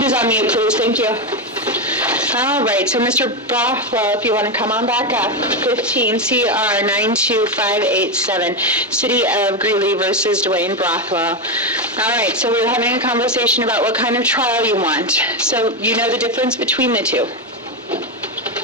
Put us on mute, please. Thank you. All right, so Mr. Bothwell, if you want to come on back up, 15 CR 92587, City of Greeley versus Dwayne Bothwell. All right, so we're having a conversation about what kind of trial you want. So you know the difference between the two?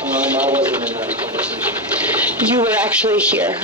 I wasn't in that conversation. You were actually here,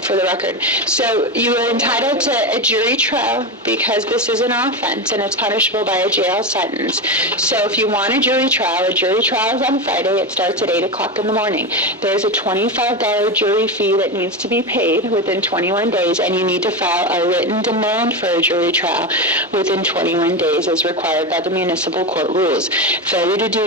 for the record. So you are entitled to a jury trial because this is an offense and it's punishable by a jail sentence. So if you want a jury trial is on Friday. It starts at 8 o'clock in the morning. There's a $25 jury fee that needs to be paid within 21 days, and you need to file a written demand for a jury trial within 21 days as required by the municipal court rules. Failure to do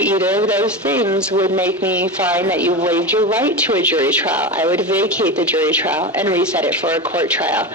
either of those things would make me find that you waived your right to a jury trial. I would vacate the jury trial and reset it for a court trial.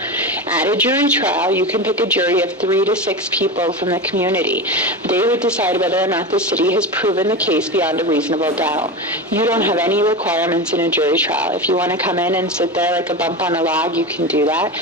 At a jury trial, you can pick a jury of 3 to 6 people from the community. They would decide whether or not the city has proven the case beyond a reasonable doubt. You don't have any requirements in a jury trial. If you want to come in and sit there like a bump on a log, you can do that.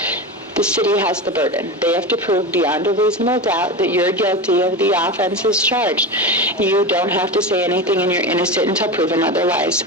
The city has the burden. They have to prove beyond a reasonable doubt that you're guilty of the offenses charged. You don't have to say anything and you're innocent until proven otherwise.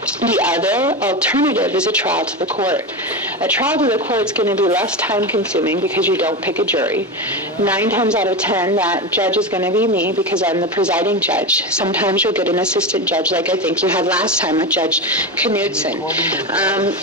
The other alternative is a trial to the court. A trial to the court is going to be less time consuming because you don't pick a jury. 9 times out of 10, that judge is going to be me because I'm the presiding judge. Sometimes you'll get an assistant judge like I think you had last time with Judge Knudsen.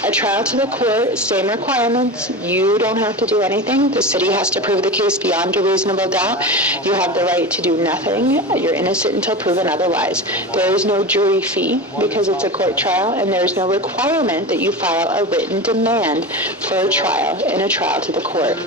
A trial to the court, same requirements. You don't have to do anything. The city has to prove the case beyond a reasonable doubt. You have the right to do nothing. You're innocent until proven otherwise. There is no jury fee because it's a court trial, and there's no requirement that you file a written demand for a trial in a trial to the court.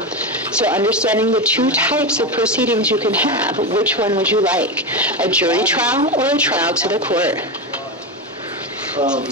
So understanding the 2 types of proceedings you can have, which one would you like? A jury trial or a trial to the court?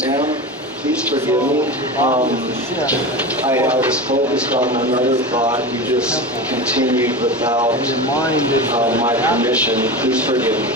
Ma'am, please forgive me. I was focused on another thought. You just continued without my permission. Please forgive me.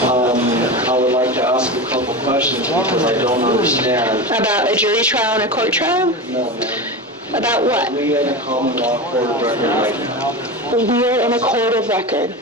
I would like to ask a couple questions because I don't understand. About a jury trial and a court trial? No, ma'am. About what? We are in a common law court of record right now. We are in a court of record.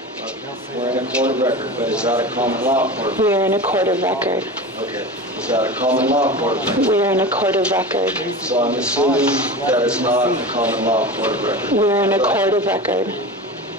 We're in a court of record, but is that a common law court? We are in a court of record. Okay. Is that a common law court of record? We are in a court of record. So I'm assuming that it's not a common law court of record. We are in a court of record.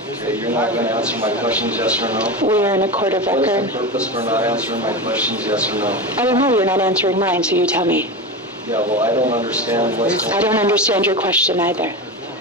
Okay, you're not going to answer my questions, yes or no? We are in a court of What is record. the purpose for not answering my questions, yes or no? I don't know. You're not answering mine, so you tell me. Yeah, well, I don't understand what's going on. I don't understand your question either.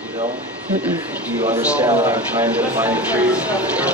You don't? Do you understand that I'm trying to find the truth?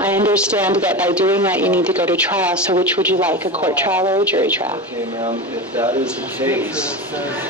I understand that by doing that, you need to go to trial. So which would you like, a court trial or a jury trial? Okay, ma'am, if that is the case,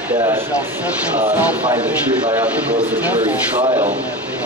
that to find the truth I have to go to the jury trial,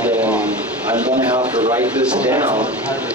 then I'm going to have to write this down.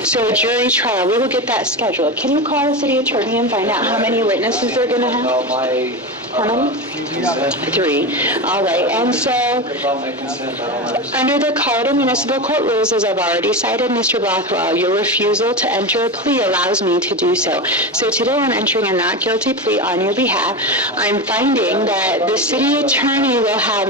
So a jury trial, we will get that scheduled. Can you call the city attorney and find out how many witnesses they're going to have? About my How many? consent. 3. All right. And so About my consent, I don't understand. under the Colorado Municipal Court rules, as I've already cited, Mr. Bothwell, your refusal to enter a plea allows me to do so. So today I'm entering a not guilty plea on your behalf. I'm finding that the city attorney will have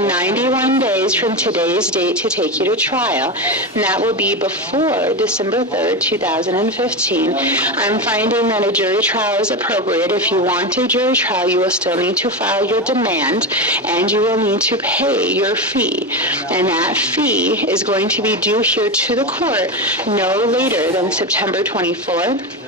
91 days from today's date to take you to trial, and that will be before December 3rd, 2015. I'm finding that a jury trial is appropriate. If you want a jury trial, you will still need to file your demand, and you will need to pay your fee. And that fee is going to be due here to the court no later than September 24th,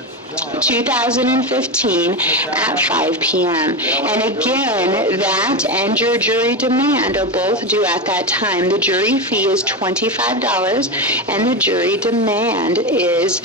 2015 at 5 p.m. And again, that and your jury demand are both due at that time. The jury fee is $25 and the jury demand is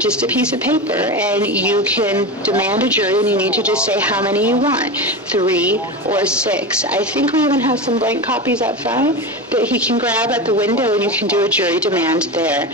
just a piece of paper. And you can demand a jury and you need to just say how many you want, 3 or 6. I think we even have some blank copies up front that he can grab at the window and you can do a jury demand there.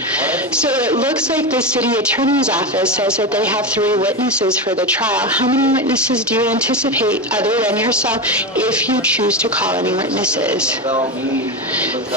So it looks like the city attorney's office says that they have 3 witnesses for the trial. How many witnesses do you anticipate other than yourself if you choose to call any witnesses?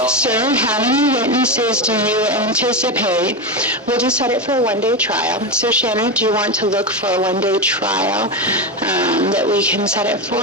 Sir, how many witnesses do you anticipate? We'll just set it for a 1-day trial. So Shannon, do you want to look for a 1-day trial that we can set it for?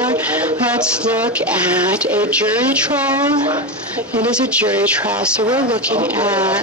Let's look at a jury trial. It is a jury trial, so we're looking at...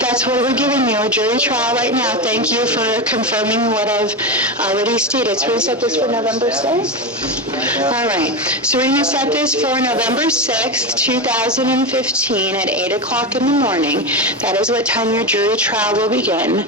That's what we're giving you, a jury trial right now. Thank you. you for confirming what I've already stated. So we're going to set this for November 6th? All right. So we're going to set this for November 6th, 2015 at 8 o'clock in the morning. That is what time your jury trial will begin.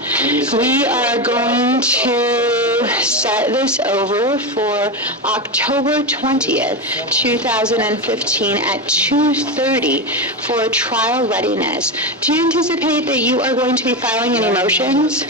We are going to set this over for October 20th, 2015 at 2:30 for trial readiness. Do you anticipate that you are going to be filing any motions?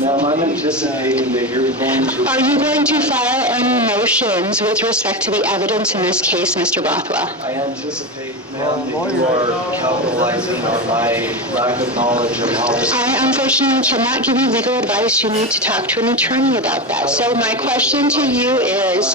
Now, I'm anticipating that you're going to... Are you going to file any motions with respect to the evidence in this case, Mr. Bothwell? I anticipate, ma'am, that you are capitalizing on my lack of knowledge of how this... I unfortunately cannot give you legal advice. You need to talk to an attorney about that. So my question to you is,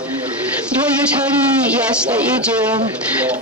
well, you're telling me yes that you do.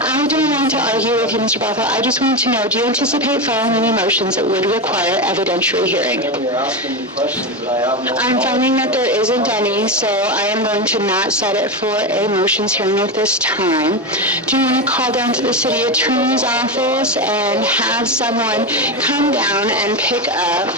I don't want to argue with you, Mr. Bothwell. I just want to know, do you anticipate filing any motions that would require evidentiary hearing? You're asking me questions that I have no... I'm finding that there isn't any, so I am going to not set it for a motions hearing at this time. Do you want to call down to the city attorney's office and have someone come down and pick up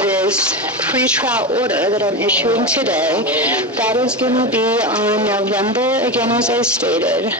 this pretrial order that I'm issuing today? That is going to be on November, again, as I stated.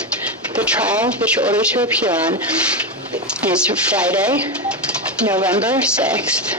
The trial, which you're ordered to appear on, is Friday, November 6th.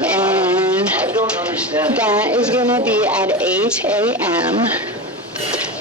And I don't understand. that is going to be at 8 a.m.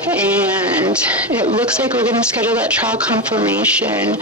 And it looks like we're going to schedule that trial confirmation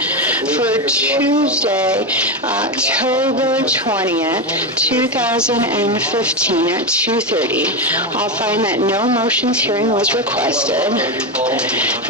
for Tuesday, October 20th, 2015 at 2:30. I'll find that no motions hearing was requested.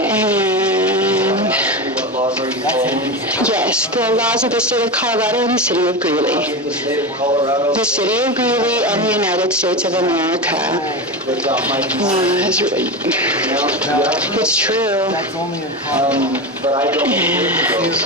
And What laws are you following? yes, the laws of the state of Colorado and the city of Greeley. In the state of Colorado, The city of Greeley and the United States of America. without my consent. It's true. But I don't believe those.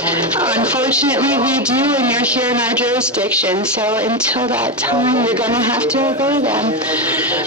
Unfortunately, we do, and you're here in our jurisdiction, so until that time, you're going to have to obey them.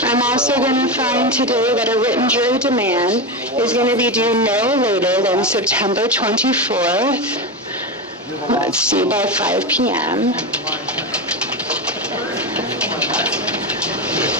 I'm also going to find today that a written jury demand is going to be due no later than September 24th. Let's see, by 5 p.m.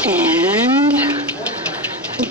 And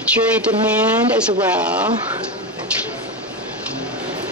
jury demand as well.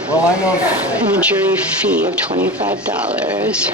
Well, I know. And a jury fee of $25.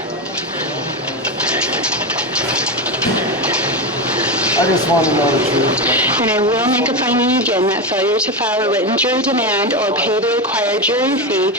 I just want to know the truth. And I will make a finding again that failure to file a written jury demand or pay the required jury fee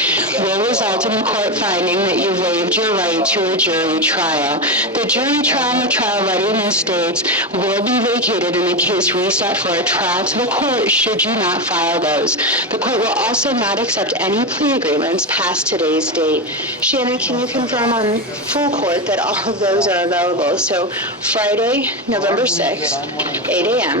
will result in the court finding that you waived your right to a jury trial. The jury trial and the trial readiness dates will be vacated and the case reset for a trial to the court should you not file those. The court will also not accept any plea agreements past today's date. Shannon, can you confirm on full court that all of those are available? So Friday, November 6th, 8 a.m.,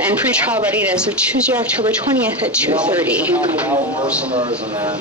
and pretrial readiness of Tuesday, October 20th at 2:30. How personal as a man.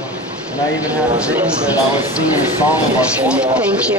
And I even had a dream that I was singing a song of our football. Thank you.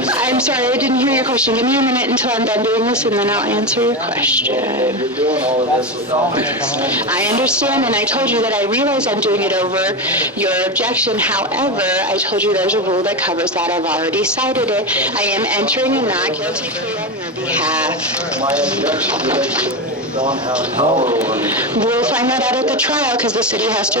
I'm sorry, I didn't hear your question. Give me a minute until I'm done doing this, and then I'll answer your question. You're doing all of this without my consent. I understand, and I told you that I realize I'm doing it over your objection. However, I told you there's a rule that covers that. I've already cited it. I am entering a not guilty plea on your behalf. My objection is that you don't have power over me. We'll find that out at the trial because the city has to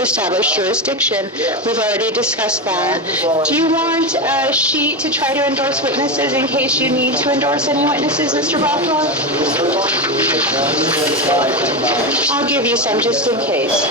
establish jurisdiction. We've already discussed that. Do you want a sheet to try to endorse witnesses in case you need to endorse any witnesses, Mr. Bothwell? I'll give you some just in case.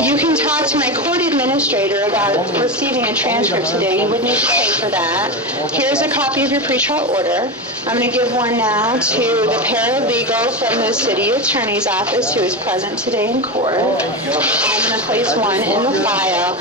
You can talk to my court administrator about receiving a transcript today. You would need to pay for that. Here's a copy of your pretrial order. I'm going to give one now to the paralegal from the city attorney's office who is present today in court. I'm going to place one in the file.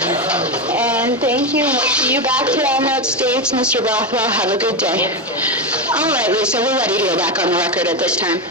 And thank you. We'll see you back here on that States, Mr. Bothwell. Have a good day. All right, Lisa, we're ready to go back on the record at this time.